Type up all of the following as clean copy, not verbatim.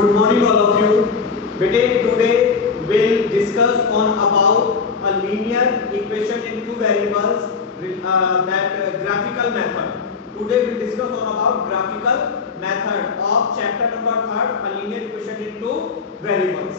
Good morning all of you. Today we'll discuss on about a linear equation in two variables graphical method. Today we'll discuss on about graphical method of chapter number 3 a linear equation in two variables.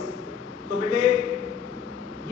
तो बेटे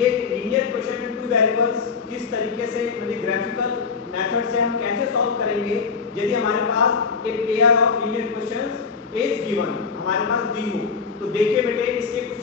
ये linear equation in two variables किस तरीके से मतलब graphical method से हम कैसे सॉल्व करेंगे यदि हमारे पास एक pair of linear equations is given हमारे पास दी हो। तो देखिए बेटे इसके कुछ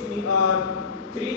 थ्री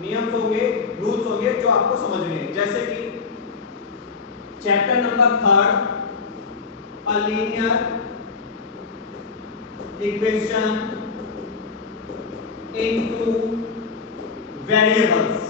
नियम्स होंगे रूल्स होंगे जो आपको समझने हैं। जैसे कि chapter number 3 a linear equation into variables.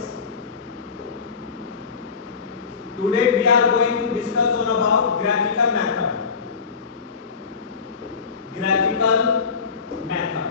Today we are going to discuss on about graphical method. graphical method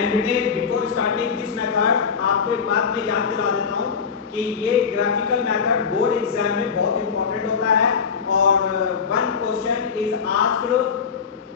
and before starting this method आपको एक बात मैं याद दिला देता हूं कि ये graphical method बोर्ड एग्जाम में बहुत इंपॉर्टेंट होता है और one question is asked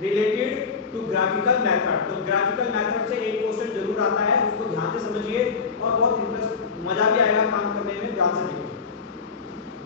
related to graphical method। तो graphical method से एक क्वेश्चन जरूर आता है, उसको ध्यान से समझिए और बहुत इंटरेस्ट मजा भी आएगा काम करने में। ध्यान से देखिए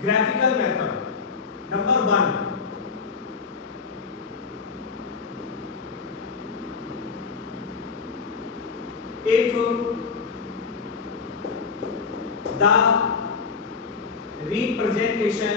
graphical method number 1। If the representation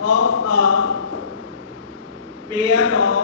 of a pair of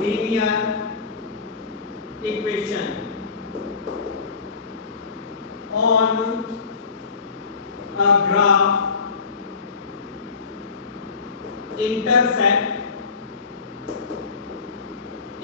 linear equation on a graph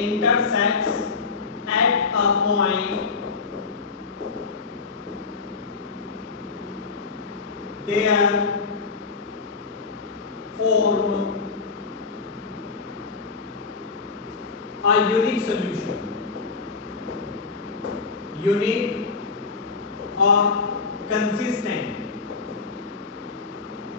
intersects at a point, there form a unique solution, unique or consistent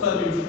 solution।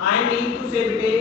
I mean to say बेटे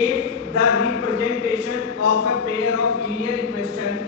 if the representation of a pair of linear equations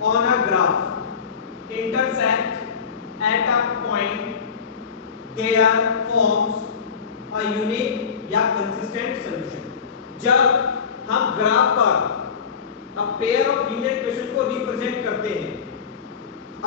on a graph intersect at a point there forms a unique या consistent solution। जब हम graph पर a pair of linear equations को represent करते हैं,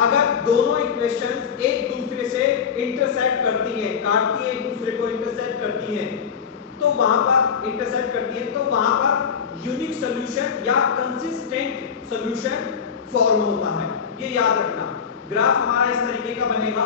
अगर दोनों इक्वेशंस एक दूसरे से इंटरसेक्ट करती हैं, काटती हैं, एक दूसरे को इंटरसेक्ट करती हैं, तो वहां पर यूनिक सॉल्यूशन या कंसिस्टेंट सॉल्यूशन फॉर्म होता है। ये याद रखना। ग्राफ हमारा इस तरीके का बनेगा।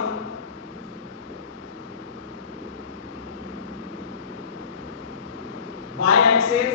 y axis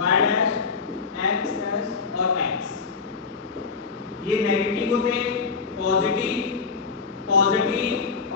y dash x dash और x ये नेगेटिव होते हैं, पॉजिटिव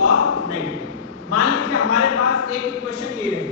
और नेगेटिव। मान लीजिए हमारे पास एक इक्वेशन ये रही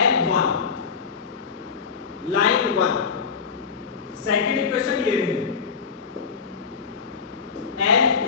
L1 लाइन 1, सेकंड इक्वेशन ये रही L2।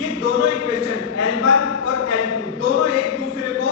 ये दोनों इक्वेशन L1 और L2 दोनों एक दूसरे को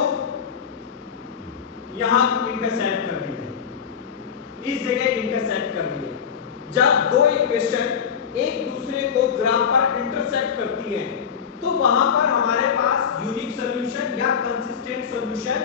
यहां इंटरसेक्ट कर रही है, इस जगह इंटरसेक्ट कर रही है। जब दो इक्वेशन एक दूसरे को ग्राफ पर इंटरसेक्ट करती हैं, तो वहां पर हमारे पास यूनिक सॉल्यूशन या कंसिस्टेंट सॉल्यूशन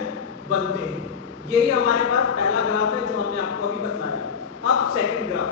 बनते हैं। यही हमारे पास पहला ग्राफ है जो हमने आपको अभी बताया। अब second graph,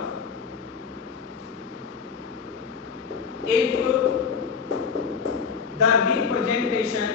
if the representation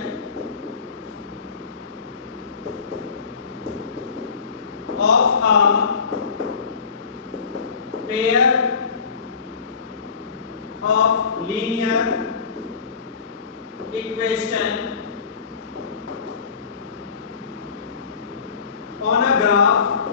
of a pair of linear equation on a graph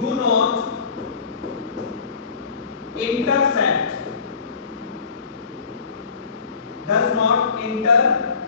do not intersect, does not intersect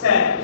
set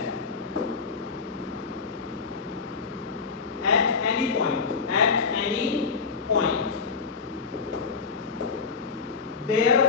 at any point there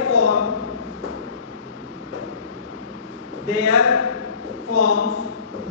forms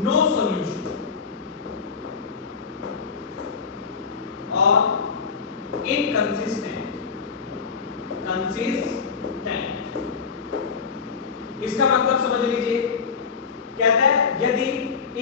no solution or inconsistent इसका मतलब समझ लीजिए, कहता है यदि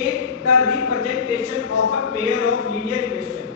एक the representation of a pair of linear equation,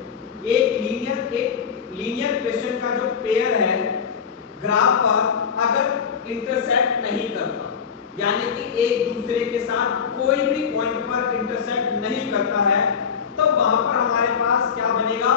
एक linear equation का जो पेयर है ग्राफ पर अगर इंटरसेक्ट नहीं करता, यानी कि एक दूसरे के साथ कोई भी पॉइंट पर इंटरसेक्ट नहीं करता है, तो वहां पर हमारे पास क्या बनेगा,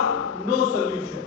नो सॉल्यूशन,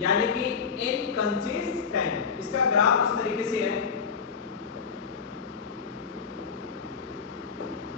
यानी कि इनकंसिस्टेंट। इसका ग्राफ इस तरीके से है,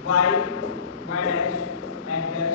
y डैश x डैश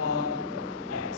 और x,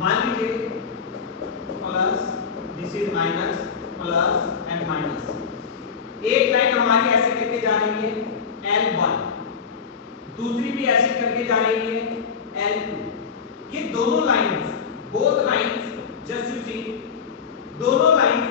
मान लीजिए plus this is minus plus and minus. एक लाइन हमारी ऐसे करके जा रही है L1, दूसरी भी ऐसे करके जा रही है L2। ये दोनों lines, both lines just you see, दोनों लाइंस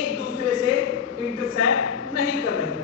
एक दूसरे से इंटरसेक्ट नहीं कर रही।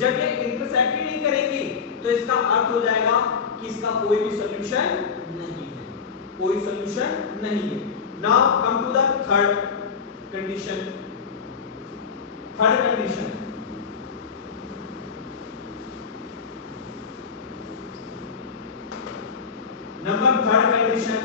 जब ये इंटरसेक्ट ही नहीं करेंगी तो इसका अर्थ हो जाएगा कि इसका कोई भी सॉल्यूशन नहीं है, कोई सॉल्यूशन नहीं है। Now come to the third condition. Number third condition,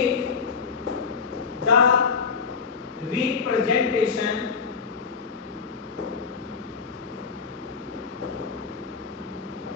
if the representation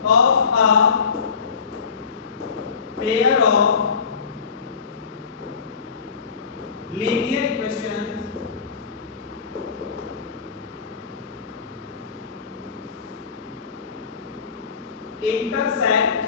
of a pair of linear equations intersect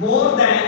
more than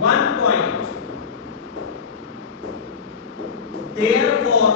one point, therefore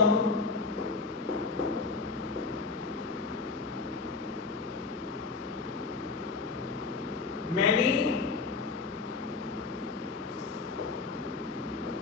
many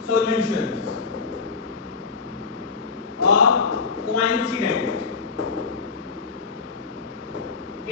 solutions are coincident।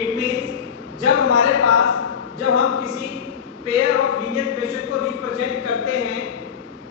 It means जब हम किसी pair of linear equation को represent करते हैं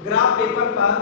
graph paper पर,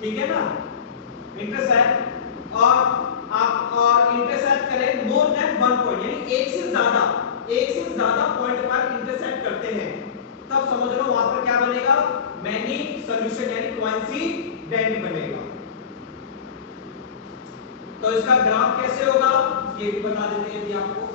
ठीक है ना, इंटरसेक्ट और इंटरसेक्ट करें मोर देन वन पॉइंट, यानी एक से ज्यादा पॉइंट पर इंटरसेक्ट करते हैं, तब समझ लो वहां पर क्या बनेगा, मैनी सॉल्यूशन यानी कोइंसिडेंट बनेगा। तो इसका ग्राफ कैसे होगा ये भी बता देते हैं यदि आपको।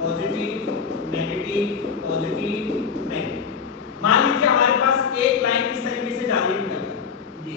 पॉजिटिव नेगेटिव मान लीजिए हमारे पास एक लाइन इस तरीके से जा रही है, ये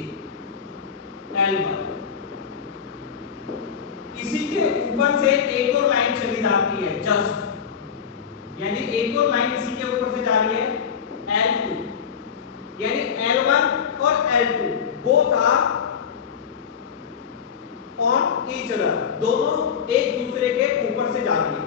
L1, इसी के ऊपर से एक और लाइन चली जाती है जस्ट, यानी एक और लाइन इसी के ऊपर से जा रही है L2, यानी L1 और L2 both are on each other, दोनों एक दूसरे के ऊपर से जा रही है।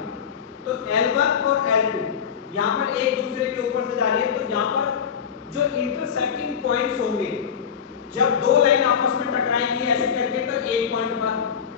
तो L1 और L2 यहां पर एक दूसरे के ऊपर से जा रही है, तो यहां पर जो इंटरसेक्टिंग पॉइंट्स होंगे, जब दो लाइन आपस में टकराएंगी ऐसे करके तो एक पॉइंट पर,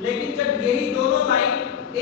लेकिन जब यही दोनों लाइन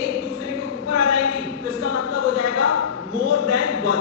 एक दूसरे के ऊपर आ जाएंगी तो इसका मतलब हो जाएगा मोर देन वन,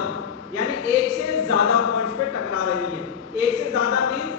यानी एक से ज्यादा पॉइंट्स पे टकरा रही है। एक से ज्यादा मींस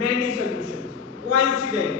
मेनी सॉल्यूशंस, कोइंसिडेंट।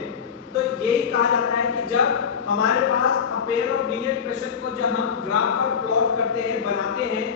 तो यही कहा जाता है कि जब हमारे पास a pair of linear equation को जब हम ग्राफ पर प्लॉट करते हैं, बनाते हैं,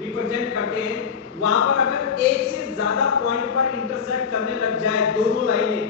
रिप्रेजेंट करते हैं, वहां पर अगर एक से ज्यादा पॉइंट पर इंटरसेक्ट करने लग जाए, दोनों लाइनें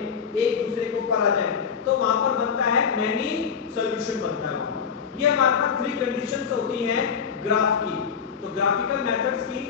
एक दूसरे के ऊपर आ जाए, तो वहां पर बनता है मैनी सॉल्यूशन बनता है वहां पर। ये हमारे पास थ्री कंडीशंस होती हैं ग्राफ की। तो ग्राफिकल मेथड्स की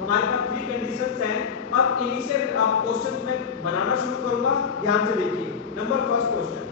हमारे पास थ्री कंडीशंस हैं। अब इनिशियल क्वेश्चन में बनाना शुरू करूंगा, ध्यान से देखिए। Number first question,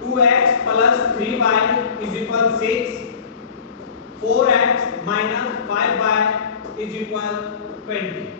two X plus 3y is equal 6, 4x minus 5y is equal 20।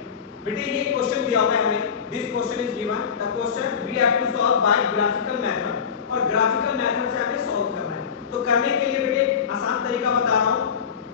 बेटे ये क्वेश्चन दिया हुआ है हमें, this question is given, the question we have to solve by graphical method, और ग्राफिकल मेथड से हमें सॉल्व करना है। तो करने के लिए बेटे आसान तरीका बता रहा हूं,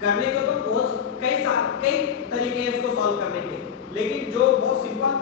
करने को तो बहुत कई तरीके हैं इसको सॉल्व करने के, लेकिन जो बहुत सिंपल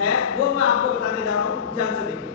है वो मैं आपको बताने जा रहा हूं, ध्यान से देखिए।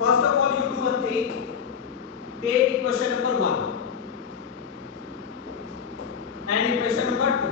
First of all you do one thing, take equation number 1 and equation number 2,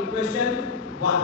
equation 1,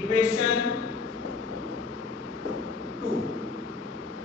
equation 2,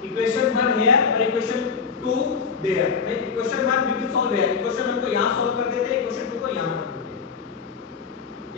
equation 1 here और equation 2 there। equation 1 we will solve here, equation 1 को यहाँ solve कर देते हैं, equation 2 को यहाँ कर देते हैं।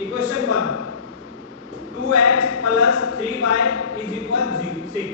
equation 1, 2x plus 3y is equal 6,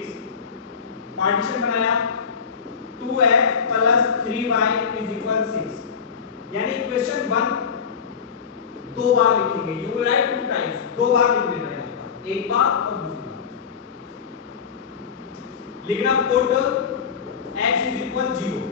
partition बनाया, 2x plus 3y is equal 6, यानी इक्वेशन 1 दो बार लिखेंगे, यू विल राइट 2 टाइम्स, दो बार लिख लेना है, एक बार और दूसरी बार लिखना। पुट x इज इक्वल 0,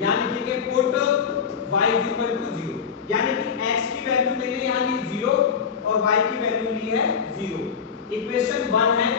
यहां लिखेंगे put y is equal to 0, यानी कि x की वैल्यू मैंने यहां ली 0 और y की वैल्यू ली है 0। इक्वेशन 1 है,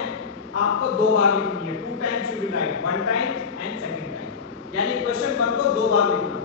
आपको दो बार लिखनी है, 2 times you will write, 1 time and second time, यानी क्वेश्चन 1 को दो बार लिखना।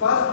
First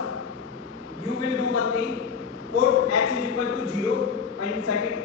you will do one thing, put x is equal to 0 and second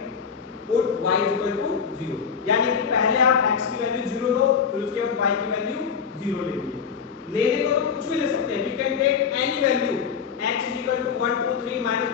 put y is equal to 0, यानी कि पहले आप x की वैल्यू 0 लो, फिर उसके बाद y की वैल्यू 0 ले लीजिए। लेने को तो कुछ भी ले सकते हैं, we can take any value, x is equal to 1 2 3 -1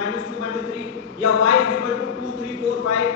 -2 -3, या y is equal to 2 3 4 5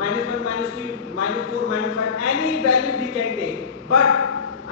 -1 -3 -4 -5, any value we can take, but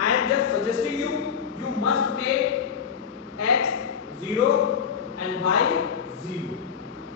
I am just suggesting you must take x 0 and y 0,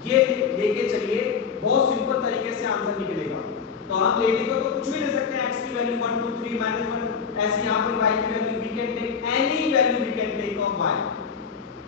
ये लेके चलिए, बहुत सिंपल तरीके से आंसर निकलेगा। तो हम लेने को तो कुछ भी ले सकते हैं, x की वैल्यू 1 2 3 -1, ऐसे यहाँ पर y की value we can take any value we can take of y,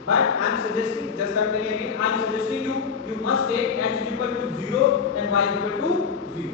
but I am suggesting, just start करिए again, I am suggesting you must take x is equal to 0 and y is equal to 0।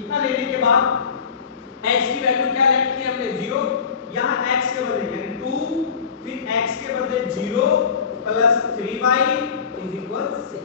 इतना लेने के बाद x की value क्या late की हमने 0, यहाँ x के बदले यानी 2, फिर x के बदले 0 प्लस 3y इज इक्वल 6।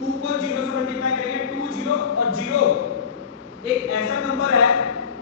2 को 0 से मल्टीप्लाई करेंगे, 2 0 और 0 एक ऐसा नंबर है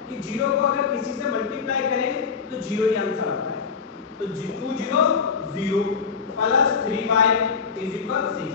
कि 0 को अगर किसी से मल्टीप्लाई करें तो 0 ही आंसर आता है। तो 2 0 0 प्लस 3y इज इक्वल 6।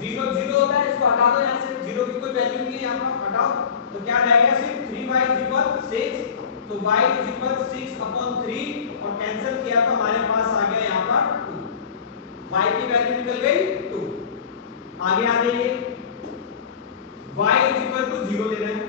0 0 होता है, इसको हटा दो, यहाँ से 0 की कोई वैल्यू नहीं है, यहाँ पर हटाओ तो क्या रह गया, सिर्फ 3y इज इक्वल 6, तो y इज इक्वल 6/3 और कैंसिल किया तो हमारे पास आ गया यहाँ पर 2, y की वैल्यू निकल गई 2। आगे आ जाइए, y इज इक्वल टू 0 ले रहे हैं,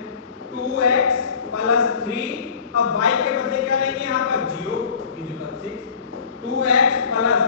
2x प्लस 3, अब y के बदले क्या लेंगे यहाँ पर 0 इज इक्वल 6, 2x प्लस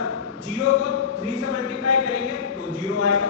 0 को 3 से मल्टीप्लाई करेंगे तो 0 आएगा,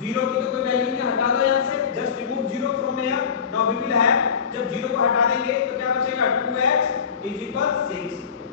0 की तो कोई वैल्यू नहीं, हटा दो यहाँ से, just remove 0 from here, now we will have, जब 0 को हटा देंगे तो क्या बचेगा, 2x is equal 6,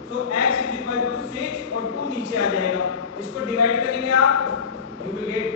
so x is equal to 6 और 2 नीचे आ जाएगा, इसको डिवाइड करेंगे आप, यू विल गेट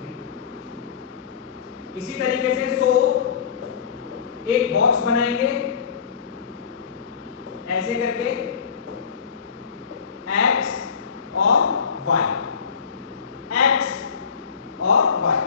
3। इसी तरीके से सो एक बॉक्स बनाएंगे ऐसे करके, x और y, x और y,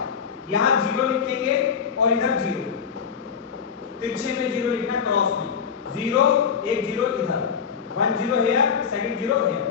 यहां 0 लिखेंगे और इधर 0, तिरछे में 0 लिखना, क्रॉस में 0, एक 0 इधर, 1 0 हियर, सेकंड 0 हियर,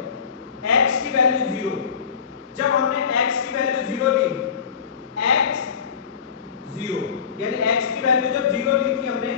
x की वैल्यू 0, जब हमने x की वैल्यू 0 ली, x 0, यानी x की वैल्यू जब 0 ली थी हमने,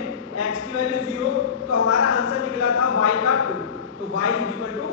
x की वैल्यू 0, तो हमारा आंसर निकला था y का 2, तो y इज इक्वल टू,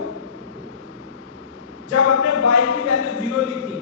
जब हमने y की वैल्यू 0 ली थी,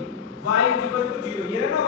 y इज इक्वल टू 0, ये रहा ना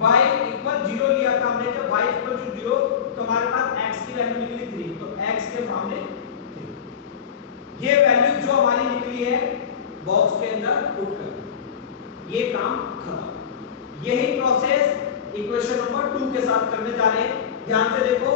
y इक्वल 0 लिया था हमने, जब y इक्वल टू 0 तो हमारे पास x की वैल्यू निकली 3, तो x के सामने 3, ये वैल्यू जो हमारी निकली है बॉक्स के अंदर पुट कर, ये काम खत्म। यही प्रोसेस इक्वेशन नंबर 2 के साथ करने जा रहे हैं। ध्यान से देखो,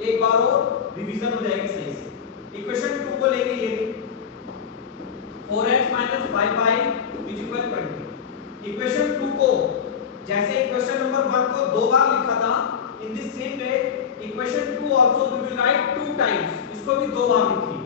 एक बार और रिवीजन हो जाएगी सही से। इक्वेशन 2 को लेंगे ये 4x 5y = 20। इक्वेशन 2 को जैसे इक्वेशन नंबर 1 को दो बार लिखा था, in this same way equation 2 also we will write 2 times, इसको भी दो बार लिखिए।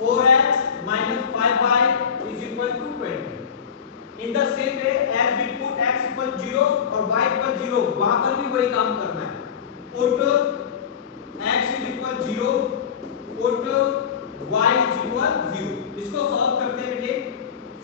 4x - 5y = 20। In the same way as we put x = 0 और y = 0, वहां पर भी वही काम करना है। Put x = 0, put y = 0। इसको सॉल्व करते हैं बेटे।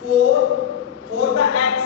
4 the x,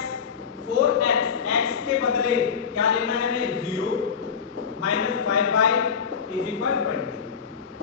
4x, x के बदले क्या लेना है हमें 0 - 5y = 20।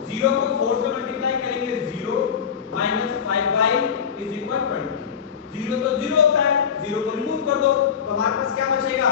0 को 4 से मल्टीप्लाई करेंगे 0 - 5y = 20। 0 तो 0 होता है, 0 को रिमूव कर दो तो हमारे पास क्या बचेगा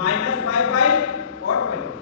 -5y और 20।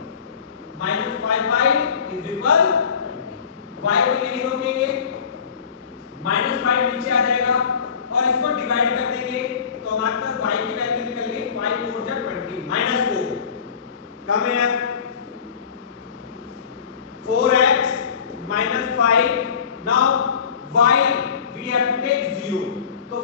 -5y = y को यही रोकेंगे, -5 नीचे आ जाएगा और इसको डिवाइड कर देंगे तो हमारे पास y की वैल्यू निकल गई 5 × 20 -4। कम है 4x - 5। Now y we have to take 0, तो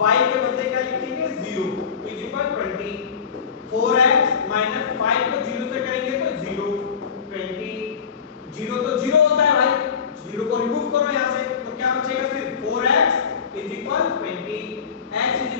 y के बदले क्या लिखेंगे 0 = 20। 4x - 5 को 0 से करेंगे तो 0 20। 0 तो 0 होता है भाई, 0 को रिमूव करो यहां से तो क्या बचेगा सिर्फ 4x = 20। x =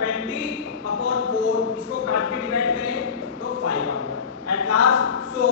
20/4, इसको काट के डिवाइड करें तो 5 आ गया। एट लास्ट सो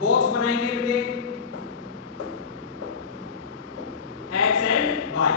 बॉक्स बनाएंगे बेटे x एंड y,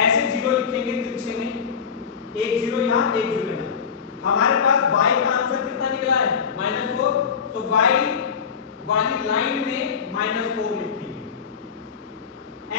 ऐसे 0 लिखेंगे तिरछे में, एक 0 यहां एक 0 यहां। हमारे पास y का आंसर कितना निकला है -4, तो y वाली लाइन में -4 लिखेंगे।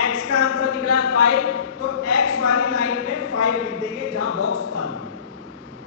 x का आंसर निकला 5, तो x वाली लाइन में 5 लिख देंगे जहां बॉक्स था।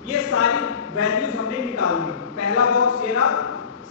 ये सारी वैल्यूज हमने निकाल ली। पहला बॉक्स ये रहा,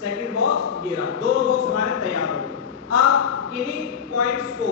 सेकंड बॉक्स ये रहा, दोनों बॉक्स हमारे तैयार हो गए। अब इन्हीं पॉइंट्स को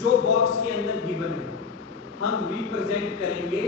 जो बॉक्स के अंदर गिवन है हम रिप्रेजेंट करेंगे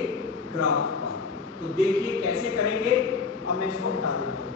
ग्राफ पर। तो देखिए कैसे करेंगे। अब मैं इसको हटा देता हूं।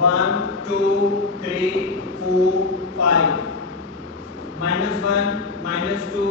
One, two, three, four, five. -1, -2,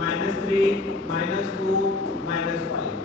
-3, -4, -5.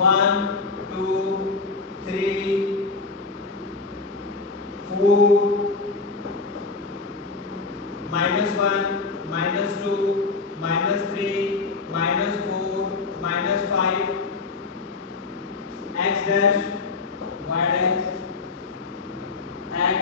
1, 2, 3, 4, -1, -2, -3, -4, -5. X dash, Y dash, x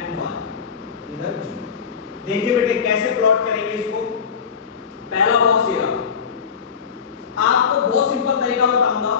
and y इधर 0। देखिए बेटे कैसे प्लॉट करेंगे इसको। पहला बॉक्स ये रहा। आपको बहुत सिंपल तरीका बताऊंगा।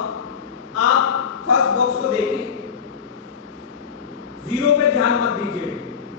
आप फर्स्ट बॉक्स को देखिए, 0 पे ध्यान मत दीजिए,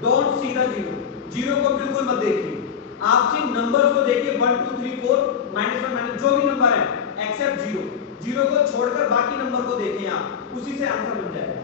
डोंट सी द 0, 0 को बिल्कुल मत देखिए। आप सिर्फ नंबर्स को देखिए 1 2 3 4 -1 जो भी नंबर है एक्सेप्ट 0, 0 को छोड़कर बाकी नंबर को देखें आप, उसी से आंसर बन जाएगा।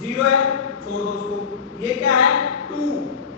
0 है छोड़ दो उसको। ये क्या है 2,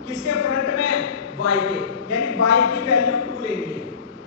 किसके फ्रंट में y के, यानी y की वैल्यू 2 लेनी है।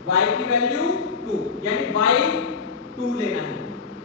y की वैल्यू 2 यानी y 2 लेना है।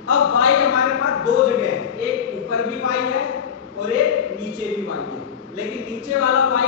अब y हमारे पास दो जगह है, एक ऊपर भी y है और एक नीचे भी y है। लेकिन नीचे वाला y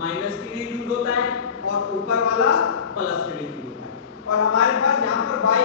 माइनस के लिए यूज होता है और ऊपर वाला प्लस के लिए यूज होता है। और हमारे पास यहाँ पर y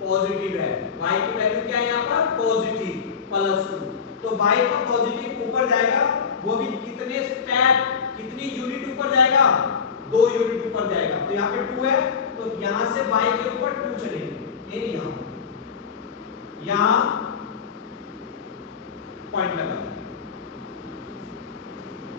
पॉजिटिव है, y की वैल्यू क्या है यहाँ पर पॉजिटिव +2। तो y का पॉजिटिव ऊपर जाएगा, वो भी कितने स्टेप, कितनी यूनिट ऊपर जाएगा, 2 यूनिट ऊपर जाएगा। तो यहाँ पे 2 है तो यहाँ से y के ऊपर 2 चलेंगे, ये यहाँ पॉइंट लगा।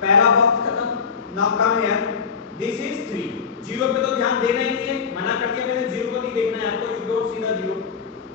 पहला बॉक्स खत्म। Now come here, this is 3, zero पे तो ध्यान देना ही नहीं है, मना कर दिया मैंने, जीरो को नहीं देखना है आपको, you don't see the zero.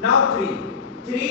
Now 3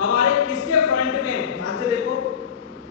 हमारे किसके फ्रंट में है, ध्यान से देखो,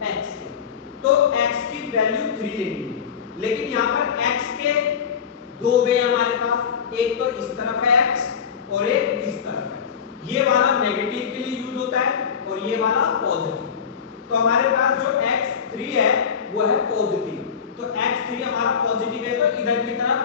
x के, तो x की वैल्यू 3 लेनी है, लेकिन यहाँ पर x के दो वे हमारे पास, एक तो इस तरफ है x और एक इस तरफ है, ये वाला नेगेटिव के लिए यूज होता है और ये वाला पॉजिटिव। तो हमारे पास जो x3 है वो है पॉजिटिव, तो x3 हमारा पॉजिटिव है तो इधर की तरफ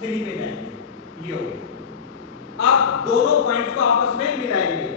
3 पे जाएंगे, ये हो। अब दोनों पॉइंट्स को आपस में मिलाएंगे,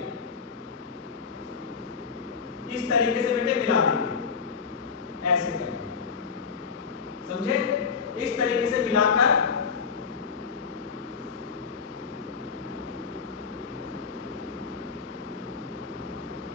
इस तरीके से बेटे मिला देंगे, ऐसे करेंगे, समझे, इस तरीके से मिलाकर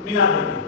मिला देंगे।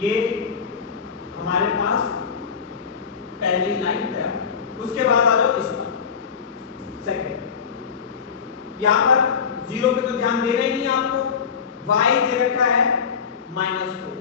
ये हमारे पास पहली लाइन तैयार। उसके बाद आ जाओ इस पर, सेकंड, यहां पर जीरो पे तो ध्यान देना ही नहीं आपको, y दे रखा है -4,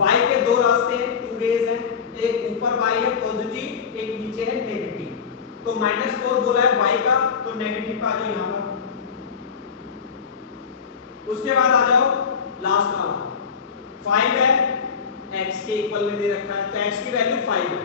y के दो रास्ते हैं, टू वेज हैं, एक ऊपर y है पॉजिटिव, एक नीचे है नेगेटिव, तो -4 बोला है y का, तो नेगेटिव का आ जाओ यहां पर। उसके बाद आ जाओ लास्ट वाला, 5 है, x के इक्वल में दे रखा है, तो x की वैल्यू 5 है,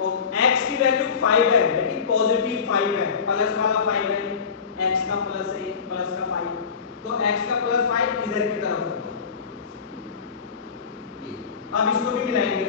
और x की वैल्यू 5 है लेकिन पॉजिटिव 5 है, प्लस वाला 5 है, x का प्लस है, प्लस का 5, तो x का प्लस 5 इधर की तरफ होगा। अब इसको भी मिलाएंगे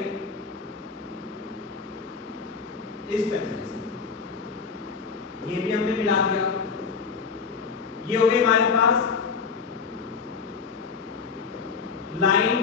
इस तरीके से, ये भी हमने मिला दिया, ये हो गई हमारे पास लाइन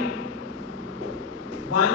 1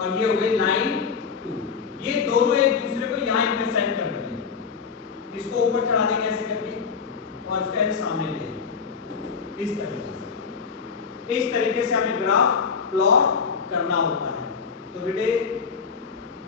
और ये हो गई लाइन 2, ये दोनों एक दूसरे को यहां इंटरसेक्ट कर रहे हैं, इसको ऊपर चढ़ा देंगे ऐसे करके और इसका सामने ले इस तरीके से हमें ग्राफ प्लॉट करना होता है। तो बेटे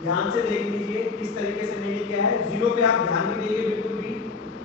ध्यान से देख लीजिए किस तरीके से मैंने किया है, जीरो पे आप ध्यान नहीं देंगे बिल्कुल भी,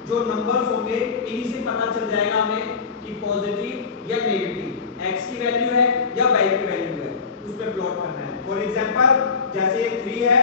जो नंबर्स होंगे इन्हीं से पता चल जाएगा हमें कि पॉजिटिव या नेगेटिव, x की वैल्यू है या y की वैल्यू है, उस पे प्लॉट करना है। फॉर एग्जांपल जैसे ये 3 है,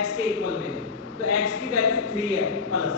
x के इक्वल में, तो x की वैल्यू 3 है प्लस,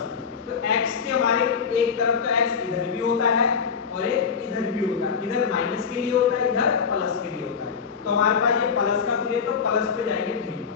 तो x के हमारे एक तरफ तो x इधर भी होता है और एक इधर भी होता है, इधर माइनस के लिए होता है, इधर प्लस के लिए होता है, तो हमारे पास ये प्लस का 3 है तो प्लस पे जाएंगे 3 पर,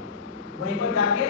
वहीं पर जाके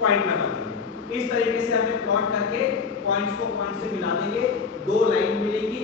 पॉइंट लगा देंगे। इस तरीके से हमें प्लॉट करके पॉइंट्स को पॉइंट से मिला देंगे, दो लाइन मिलेगी,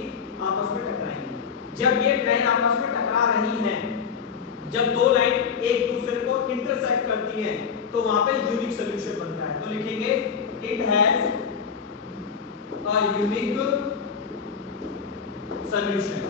आपस में टकराएंगी। जब ये लाइन आपस में टकरा रही हैं, जब दो लाइन एक दूसरे को इंटरसेक्ट करती हैं, तो वहां पे यूनिक सॉल्यूशन बनता है, तो लिखेंगे it has a unique solution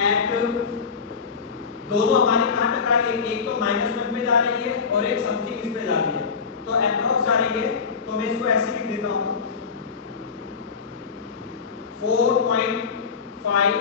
at, दोनों हमारी कहां टकरा रही है, एक तो -1 में जा रही है और एक समथिंग इस पे जा रही है, तो अप्रॉक्स जा रही है, तो मैं इसको ऐसे लिख देता हूं 4.5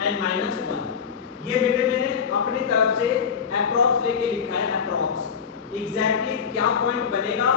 एंड -1। ये बेटे मैंने अपनी तरफ से अप्रॉक्स लेके लिखा है, अप्रॉक्स, एग्जैक्टली क्या पॉइंट बनेगा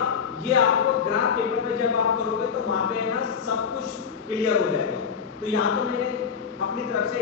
ये आपको ग्राफ पेपर में जब आप करोगे तो वहां पे है ना सब कुछ क्लियर हो जाएगा। तो यहाँ तो मैंने अपनी तरफ से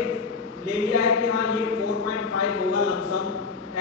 ले लिया है कि हाँ ये 4.5 होगा लमसम,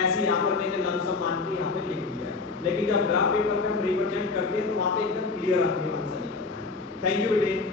ऐसे यहाँ पर मैंने लमसम मान के यहाँ पे लिख दिया है, लेकिन जब ग्राफ पेपर में हम रिप्रेजेंट करते हैं तो वहाँ पे एकदम क्लियर आंसर निकलता है। थैंक यू बेटे।